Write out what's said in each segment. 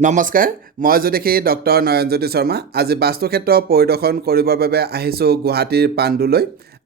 নমস্কাৰ, মই জ্যোতিষী ডক্টৰ নয়নজ্যোতি শৰ্মা। আজি বাস্তুক্ষেত্ৰ পৰিদৰ্শন কৰিবৰ বাবে আহিছোঁ গুৱাহাটীৰ পাণ্ডুলৈ।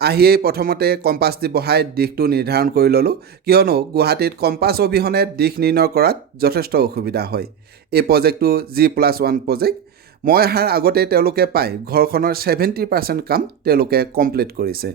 আহিয়েই প্ৰথমতে কম্পাছটি বহাই দিশটো নিৰ্ধাৰণ কৰি ল'লোঁ, কিয়নো গুৱাহাটীত কম্পাছ অবিহনে দিশ নিৰ্ণয় কৰাত যথেষ্ট অসুবিধা হয়। এই প্ৰজেক্টটো G+1 প্ৰজেক্ট। মই অহাৰ আগতেই তেওঁলোকে প্ৰায় ঘৰখনৰ 70% কাম তেওঁলোকে কমপ্লিট কৰিছে।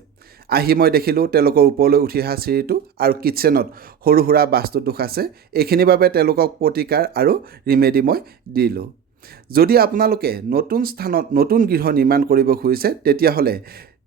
আহি মই দেখিলোঁ তেওঁলোকৰ ওপৰলৈ উঠি অহা চিৰিটো আৰু কিটচেনত সৰু সুৰা বাস্তুদোষ আছে। এইখিনিৰ বাবে তেওঁলোকক প্ৰতিকাৰ আৰু ৰিমেডি মই দিলোঁ। যদি আপোনালোকে নতুন স্থানত নতুন গৃহ নিৰ্মাণ কৰিব খুজিছে, তেতিয়াহ'লে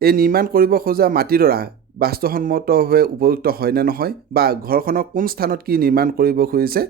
এই নিৰ্মাণ কৰিব খোজা মাটিডৰা বাস্তুসন্মতভাৱে উপযুক্ত হয় নে নহয়, বা ঘৰখনৰ কোন স্থানত কি নিৰ্মাণ কৰিব খুজিছে,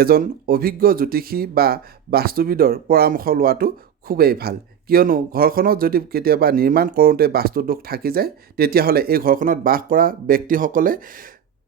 এজন অভিজ্ঞ জ্যোতিষী বা বাস্তুবিদৰ পৰামৰ্শ লোৱাটো খুবেই ভাল। কিয়নো ঘৰখনত যদি কেতিয়াবা নিৰ্মাণ কৰোঁতে বাস্তুদোষ থাকি যায়, তেতিয়াহ'লে এই ঘৰখনত বাস কৰা ব্যক্তিসকলে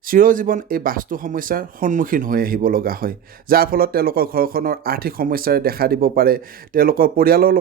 চিৰজীৱন এই বাস্তু সমস্যাৰ সন্মুখীন হৈ আহিব লগা হয়, যাৰ ফলত তেওঁলোকৰ ঘৰখনৰ আৰ্থিক সমস্যাৰে দেখা দিব পাৰে, তেওঁলোকৰ পৰিয়ালৰ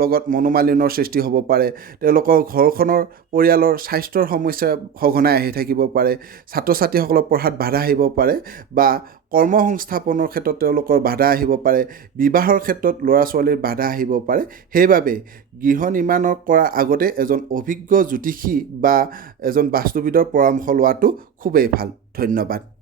লগত মনোমালিন্যৰ সৃষ্টি হ'ব পাৰে, তেওঁলোকৰ ঘৰখনৰ পৰিয়ালৰ স্বাস্থ্যৰ সমস্যা সঘনাই আহি থাকিব পাৰে, ছাত্ৰ ছাত্ৰীসকলৰ পঢ়াত বাধা আহিব পাৰে, বা কৰ্ম সংস্থাপনৰ ক্ষেত্ৰত তেওঁলোকৰ বাধা আহিব পাৰে, বিবাহৰ ক্ষেত্ৰত ল'ৰা ছোৱালীৰ বাধা আহিব পাৰে। সেইবাবে গৃহ নিৰ্মাণ কৰাৰ আগতে এজন অভিজ্ঞ জ্যোতিষী বা এজন বাস্তুবিদৰ পৰামৰ্শ লোৱাটো খুবেই ভাল। ধন্যবাদ।